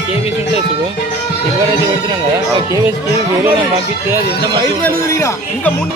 KV's ఉంటాయి చూడు silver అయితే పెడుతున్నాం కదా కేవీస్ వేరే పంపిస్తే అది ఎంత మంచిగా ఇంకా ముందు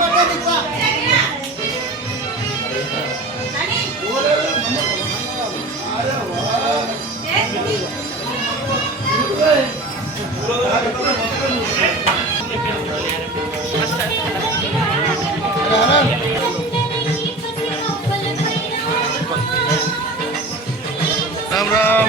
राम राम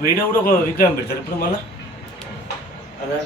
వీడియో కూడా ఒక విగ్రహం పెడతారు ఇప్పుడు మళ్ళీ అదే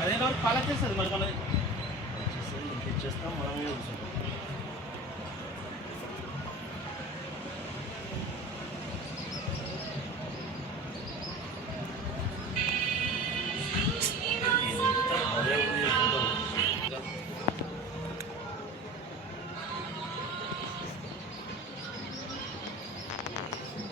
అదే పాలక్ చేస్తుంది మరి మనం చేస్తాం మనమే చూస్తాం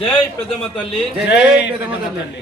జై పెద్దమ్మ తల్లి.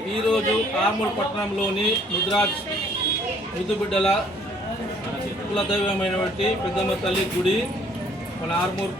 ఈ రోజు ఆర్మూర్ పట్టణంలోని ముద్రాజ్ ముద్దుబిడ్డల కులదైవమైనటువంటి పెద్దమ్మ తల్లి గుడి మన ఆర్మూర్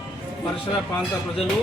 పరిసర ప్రాంత ప్రజలు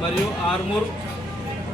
మరియు ఆర్మూర్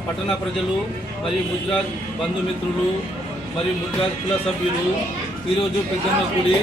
పట్టణ ప్రజలు మరియు ముద్రాజ్ బంధుమిత్రులు మరియు ముద్రాజ్ కుల సభ్యులు ఈరోజు పెద్దమ్మ గుడి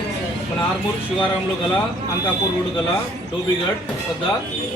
మన ఆర్మూర్ శివారాంలో గల అంకాపూర్ రోడ్డు గల డోబిగఢ్ వద్ద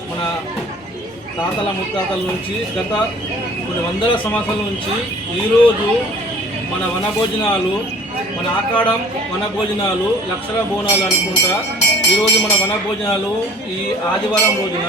మన తాతల ముత్తాతల నుంచి గత కొన్ని వందల సంవత్సరాల నుంచి ఈరోజు మన వనభోజనాలు మన ఆకాడం వనభోజనాలు లక్షల బోనాలు అనుకుంటా ఈరోజు మన వనభోజనాలు ఈ ఆదివారం రోజున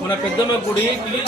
మన పెద్దమ్మ గుడికి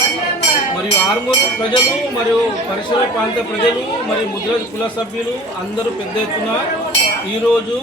మరియు ఆర్మూర్ ప్రజలు మరియు పరిసర ప్రాంత ప్రజలు మరియు ముద్రాజ్ కుల సభ్యులు అందరూ పెద్ద ఎత్తున ఈరోజు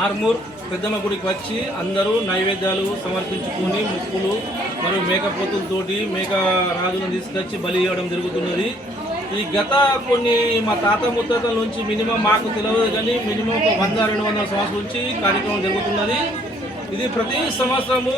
ఆర్మూర్ పెద్దమ్మ గుడికి వచ్చి అందరూ నైవేద్యాలు సమర్పించుకొని ముక్కులు మరియు మేకపోతులతోటి మేక రాజులను తీసుకొచ్చి బలి ఇవ్వడం జరుగుతున్నది. ఈ గత కొన్ని మా తాత ముత్తాతల నుంచి మినిమం మాకు తెలియదు కానీ మినిమం ఒక 100-200 సంవత్సరాల నుంచి కార్యక్రమం జరుగుతున్నది. ఇది ప్రతి సంవత్సరము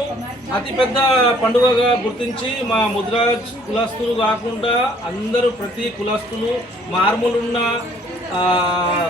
అతిపెద్ద పండుగగా గుర్తించి మా ముద్రాజ్ కులస్తులు కాకుండా అందరూ ప్రతి కులస్తులు మార్మూలున్న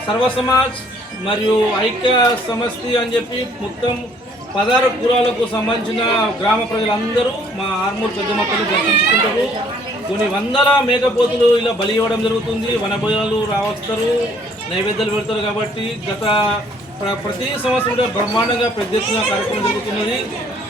సర్వసమాజ్ మరియు ఐక్య సమష్టి అని చెప్పి మొత్తం 16 కులాలకు సంబంధించిన గ్రామ ప్రజలందరూ మా ఆర్మూర్ పెద్దమ్మ తల్లిని దర్శించుకుంటారు. కొన్ని వందల మేకపోతులు ఇలా బలి ఇవ్వడం జరుగుతుంది. వనభోజనాలు రావస్తారు, నైవేద్యాలు పెడతారు. కాబట్టి గత ప్రతి సంవత్సరం బ్రహ్మాండంగా పెద్ద ఎత్తున కార్యక్రమం జరుగుతున్నది.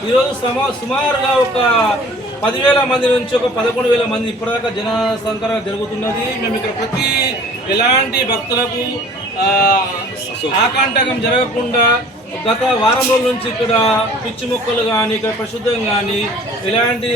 ఈరోజు సుమారుగా ఒక 10,000 మంది నుంచి ఒక 11,000 మంది ఇప్పటిదాకా జన సంకరణ జరుగుతున్నది. మేము ఇక్కడ ప్రతి ఎలాంటి భక్తులకు ఆకంటకం జరగకుండా గత వారం రోజుల నుంచి ఇక్కడ పిచ్చి మొక్కలు కానీ ఇక్కడ ప్రశుద్ధం కానీ ఎలాంటి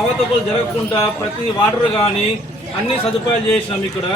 అవతకులు జరగకుండా ప్రతి వాటర్ కానీ అన్ని సదుపాయాలు చేసినాం. ఇక్కడ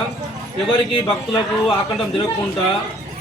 ఎవరికి భక్తులకు ఆకంఠం జరగకుండా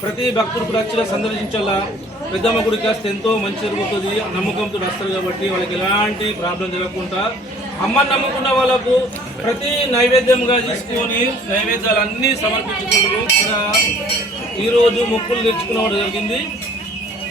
ప్రతి భక్తుడు కూడా వచ్చి సందర్శించాలా. పెద్దమ్మ గుడికి వస్తే ఎంతో మంచి జరుగుతుంది, నమ్మకంతో వస్తారు కాబట్టి వాళ్ళకి ఎలాంటి ప్రాబ్లం జరగకుండా అమ్మని నమ్ముకున్న వాళ్ళకు ప్రతి నైవేద్యంగా తీసుకొని నైవేద్యాలు అన్నీ సమర్పించుకుంటారు. ఇక్కడ ఈరోజు మొక్కులు తెచ్చుకున్నవాడు జరిగింది.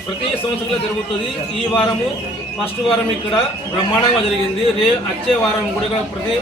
ప్రతి సంవత్సరంలో జరుగుతుంది. ఈ వారము ఫస్ట్ వారం ఇక్కడ బ్రహ్మాండంగా జరిగింది. వచ్చే వారం కూడా ప్రతి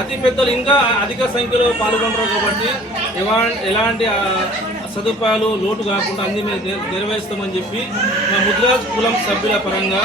అతి పెద్దలు ఇంకా అధిక సంఖ్యలో పాల్గొంటారు కాబట్టి ఎలాంటి సదుపాయాలు లోటు కాకుండా అన్ని నెరవేరుస్తామని చెప్పి మా ముద్రాజ్ కులం సభ్యుల పరంగా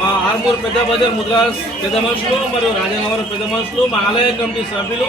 మా ఆర్మూర్ పెద్ద బజార్ ముద్రాజ్ పెద్ద మనుషులు మరియు రాజనగరం పెద్ద మనుషులు మా ఆలయ కమిటీ సభ్యులు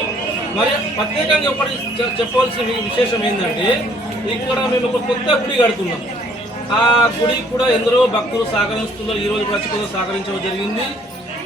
మరి ప్రత్యేకంగా ఒకటి చెప్పవలసిన విశేషం ఏంటంటే ఇక్కడ మేము ఒక కొత్త గుడి కడుతున్నాం. ఆ గుడికి కూడా ఎందరో భక్తులు సహకరిస్తున్నారు. ఈరోజు ప్రతిపద సహకరించడం జరిగింది.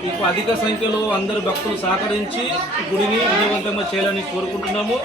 ఇప్పుడు అధిక సంఖ్యలో అందరు భక్తులు సహకరించి గుడిని విజయవంతంగా చేయాలని కోరుకుంటున్నాము.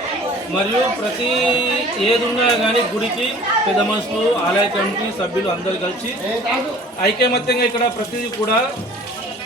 మరియు ప్రతి ఏదున్నా కానీ గుడికి పెద్ద మనుషులు ఆలయ కమిటీ సభ్యులు అందరు కలిసి ఐకమత్యంగా ఇక్కడ ప్రతిదీ కూడా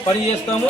పని చేస్తాము.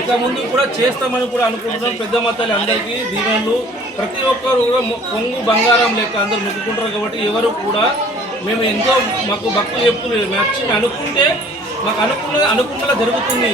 ఇక ముందు కూడా చేస్తామని కూడా అనుకుంటున్నాం. పెద్ద మతాలు అందరికీ దీవెనలు ప్రతి ఒక్కరు కూడా పొంగు బంగారం లెక్క అందరు మొక్కుకుంటారు కాబట్టి ఎవరు కూడా మేము ఎంతో మాకు భక్తులు చెప్తున్నారు నచ్చి అనుకుంటే మాకు అనుకున్నలా జరుగుతుంది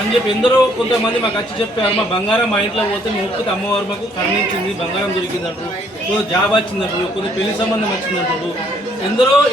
అని చెప్పి ఎందరో కొంతమంది మాకు వచ్చి చెప్పారు. మా బంగారం మా ఇంట్లో పోతే మొక్కుతే అమ్మవారు మాకు కరుణించింది, బంగారం దొరికిందంటారు, జాబ్ వచ్చిందంటారు, కొంత పెళ్లి సంబంధం వచ్చిందంటారు.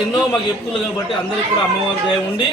ఎన్నో మాకు చెప్తున్నారు. కాబట్టి అందరికీ కూడా అమ్మవారి దయ ఉండి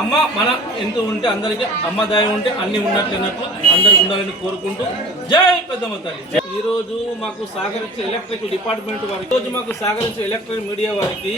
అమ్మ మన ఎంత ఉంటే అందరికీ అమ్మ దయ ఉంటే అన్ని ఉన్నట్టు అందరికి ఉండాలని కోరుకుంటూ జై పెద్దమ్మ తల్లి. ఈరోజు మాకు సహకరించే ఎలక్ట్రిక్ డిపార్ట్మెంట్ వారికి, ఈరోజు మాకు సహకరించే ఎలక్ట్రిక్ మీడియా వారికి,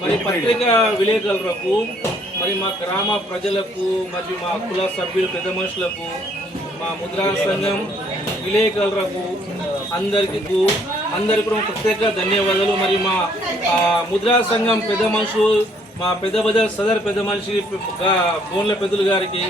మరి పత్రికా విలేకరులకు, మరి మా గ్రామ ప్రజలకు, మరియు మా కుల సభ్యులు పెద్ద మనుషులకు, మా ముద్రా సంఘం విలేకరులకు అందరికీ కూడా ప్రత్యేక ధన్యవాదాలు. మరియు మా ముద్రా సంఘం పెద్ద మనుషులు మా పెద్ద బజార్ సదర్ పెద్ద మనిషి బోన్ల పెద్దలు గారికి,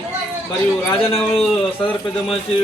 మరియు రాజనగర్ సదర్ పెద్ద మనిషి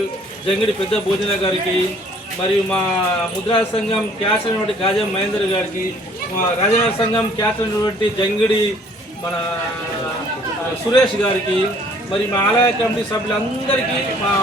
జంగిడి పెద్ద భోజన గారికి, మరియు మా ముద్రా సంఘం క్యాష్ అయినటువంటి గాజం మహేందర్ గారికి, మా రాజనగర్ సంఘం క్యాష్ అయినటువంటి జంగిడి మన సురేష్ గారికి, మరి మా ఆలయ కమిటీ సభ్యులందరికీ మా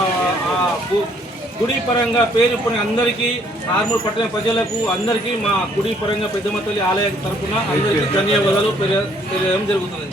గుడి పరంగా పేరు పరంగా అందరికీ ఆర్మూర్ పట్టణ ప్రజలకు అందరికీ మా గుడి పరంగా పెద్దమ్మ తల్లి ఆలయ తరఫున అందరికీ ధన్యవాదాలు తెలియజేయడం జరుగుతుంది.